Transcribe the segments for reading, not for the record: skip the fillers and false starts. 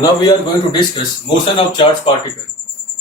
Now we are going to discuss motion of charged particle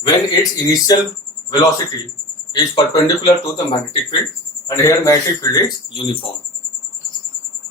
when its initial velocity is perpendicular to the magnetic field, and here magnetic field is uniform.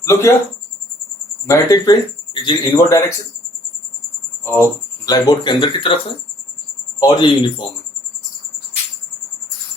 Look here, magnetic field is in inward direction और blackboard के अंदर की तरफ है और ये uniform है.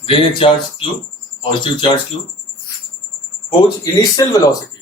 Then a charge q, positive charge q, whose initial velocity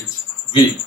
is v,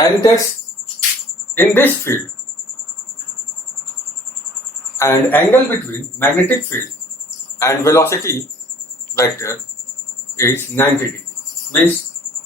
enters in this field, and angle between magnetic field and velocity vector is 90 degree. Means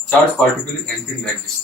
charged particle is entering like this.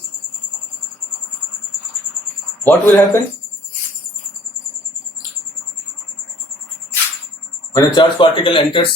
What will happen? When a charged particle enters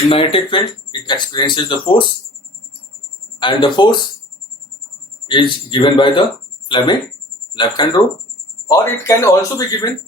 in magnetic field, it experiences the force, and the force is given by the Fleming left hand rule, or it can also be given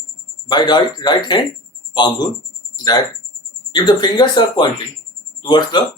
by right hand palm rule, that if the fingers are pointing towards the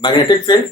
magnetic field,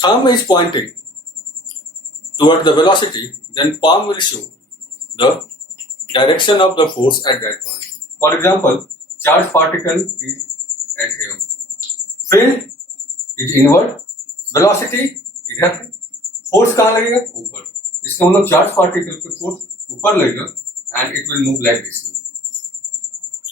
thumb is pointing towards the velocity, then palm will show the direction of the force at that point. For example, charged particle is at here. Field is inward, velocity इधर है, force कहाँ लगेगा? ऊपर. इसका मतलब charged particle पे force ऊपर लगेगा and it will move like this.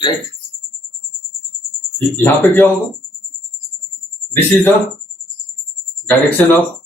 Right? यहाँ पे क्या होगा? This is the direction of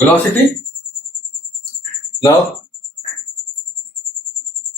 velocity. Now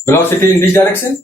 velocity in this direction,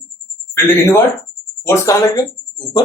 field inward, force कहाँ लगेगा? ऊपर.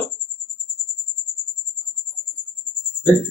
Right?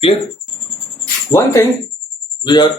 Clear? One thing we are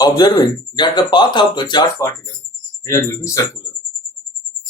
observing that the path of the charged particle here will be circular.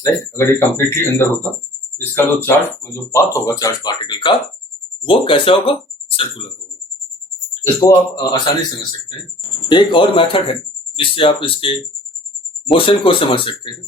Right? अगर ये completely अंदर होता, इसका जो path होगा charged particle का, वो कैसा होगा? Circular होगा. इसको आप आसानी से समझ सकते हैं. एक और मेथड है जिससे आप इसके मोशन को समझ सकते हैं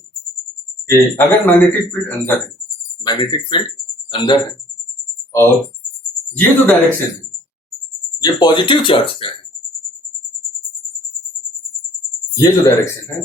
कि अगर मैग्नेटिक फील्ड अंदर है और ये जो डायरेक्शन है ये पॉजिटिव चार्ज का है, ये जो डायरेक्शन है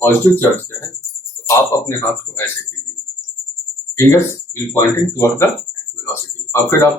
पॉजिटिव चार्ज का है, तो आप अपने हाथ को ऐसे कीजिए, fingers will pointing toward the velocity, और फिर आप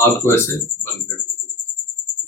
हाथ को ऐसे बंद कर दीजिए.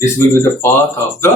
This will be the path of the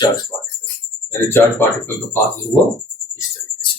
charge particle, यानी चार्ज पार्टिकल का पाथ जो हुआ इस तरीके से.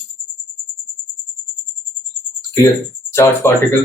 क्लियर? चार्ज पार्टिकल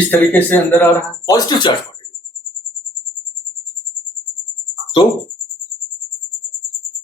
इस तरीके से अंदर आ रहा है, पॉजिटिव चार्ज पार्टिकल, तो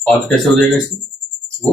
पाथ कैसे हो जाएगा इसका? वो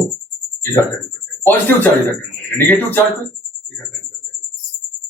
इधर टर्न कर जाएगा. पॉजिटिव चार्ज इधर टर्न करेगा, नेगेटिव चार्ज पे इधर टर्न कर जाएगा.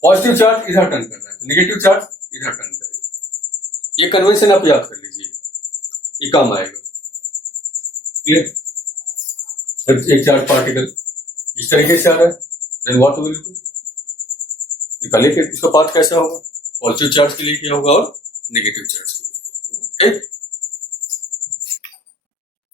पॉजिटिव चार्ज इधर टर्न कर रहा है तो नेगेटिव चार्ज इधर टर्न करेगा. ये कन्वेंशन आप याद कर लीजिए, ये काम आएगा. क्लियर? एक चार्ज पार्टिकल इस तरीके से आ रहा है, देन व्हाट विल डू? निकालिए कि इसका पाथ कैसा होगा. पॉजिटिव चार्ज के लिए क्या होगा और नेगेटिव चार्ज के लिए. ठीक?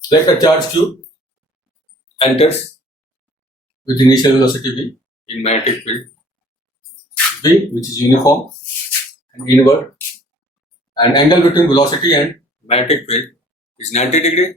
Like a charge q enters with initial velocity v in magnetic field v, which is uniform and inward, and angle between velocity and magnetic field is 90 degree.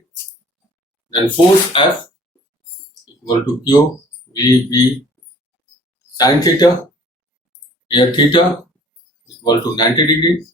Then force F equal to q v b sin theta. Here theta equal to 90 degree.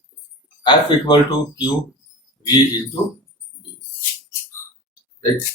F equal to q v into b. Right?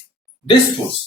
This force,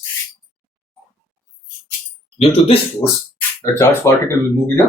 due to this force, the charged particle will move in a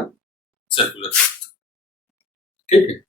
circular path. Okay?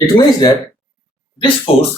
It means that this force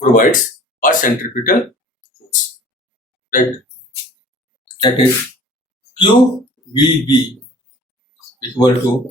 provides a centripetal force. Right? That is QVB equal to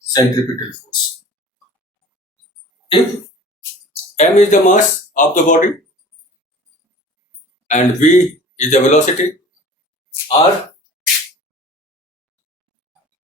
centripetal force. If m is the mass of the body and v is the velocity, r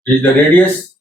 is the radius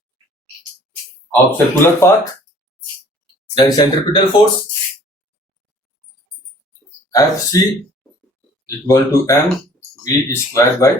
of circular path, then centripetal force Fc equal to m v square by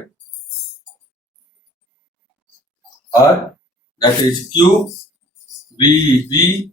r, that is q v b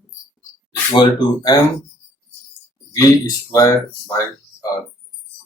equal to m v square by r.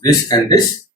This and this.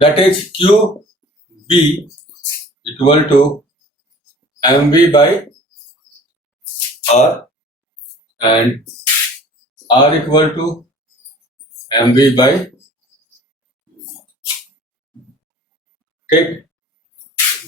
That is q b equal to mv by r and r equal to mv by. Take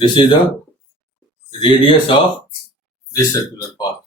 this is the radius of this circular path,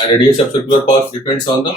and radius of circular path depends on the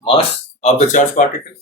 mass of the charged particle,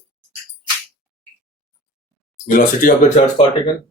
velocity of the charged particle,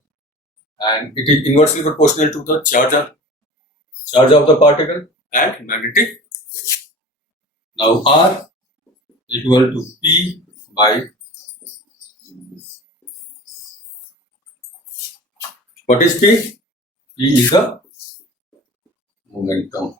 and it is inversely proportional to the charge of the particle and magnetic field. Now R equal to P by. What is P? P is the momentum.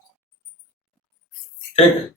Take.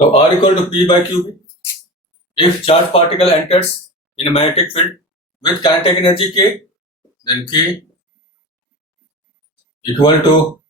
Now R equal to P by QB. If charged particle enters in a magnetic field with kinetic energy K, then K equal to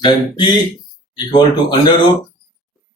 then P equal to under root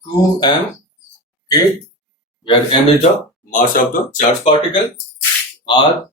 2m K, where m is the mass of the charged particle. R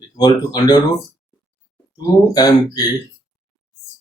equal to under root 2m K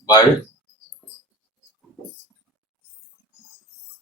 by,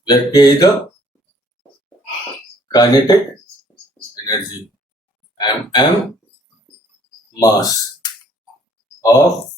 where K is the kinetic energy and m mass of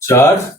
charged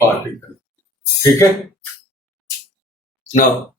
particle. Okay. Now,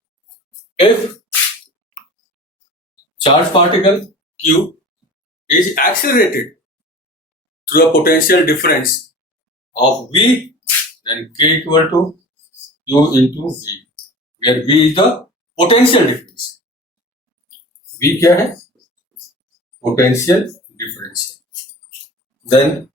if charged particle Q is accelerated through a potential difference of V, then K equal to Q into V, where V is the potential difference. V क्या है? Potential difference. Then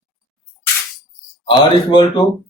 R equal to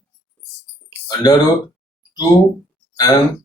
under root 2m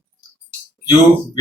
QV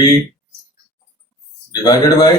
divided by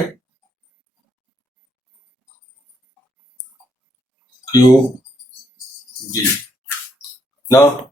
QV. Now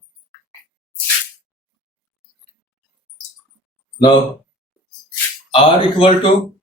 R equal to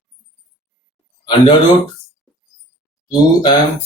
under root 2m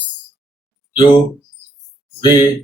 QV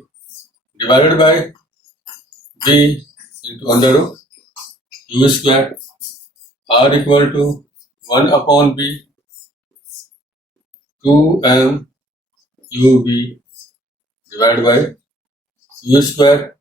divided by V into under root U square. R equal to 1 upon B 2m QV divided by U square.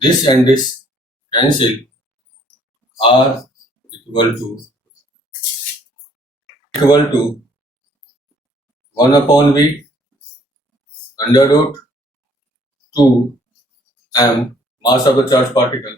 This and this cancel. R equal to 1 upon V under root 2m mass of the charged particle,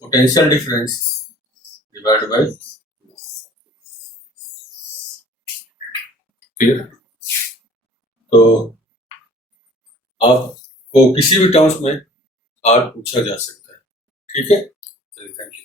potential difference divided by. Clear? तो आपको किसी भी terms में R पूछा जा सकता है. ठीक है? चलिए, थैंक यू.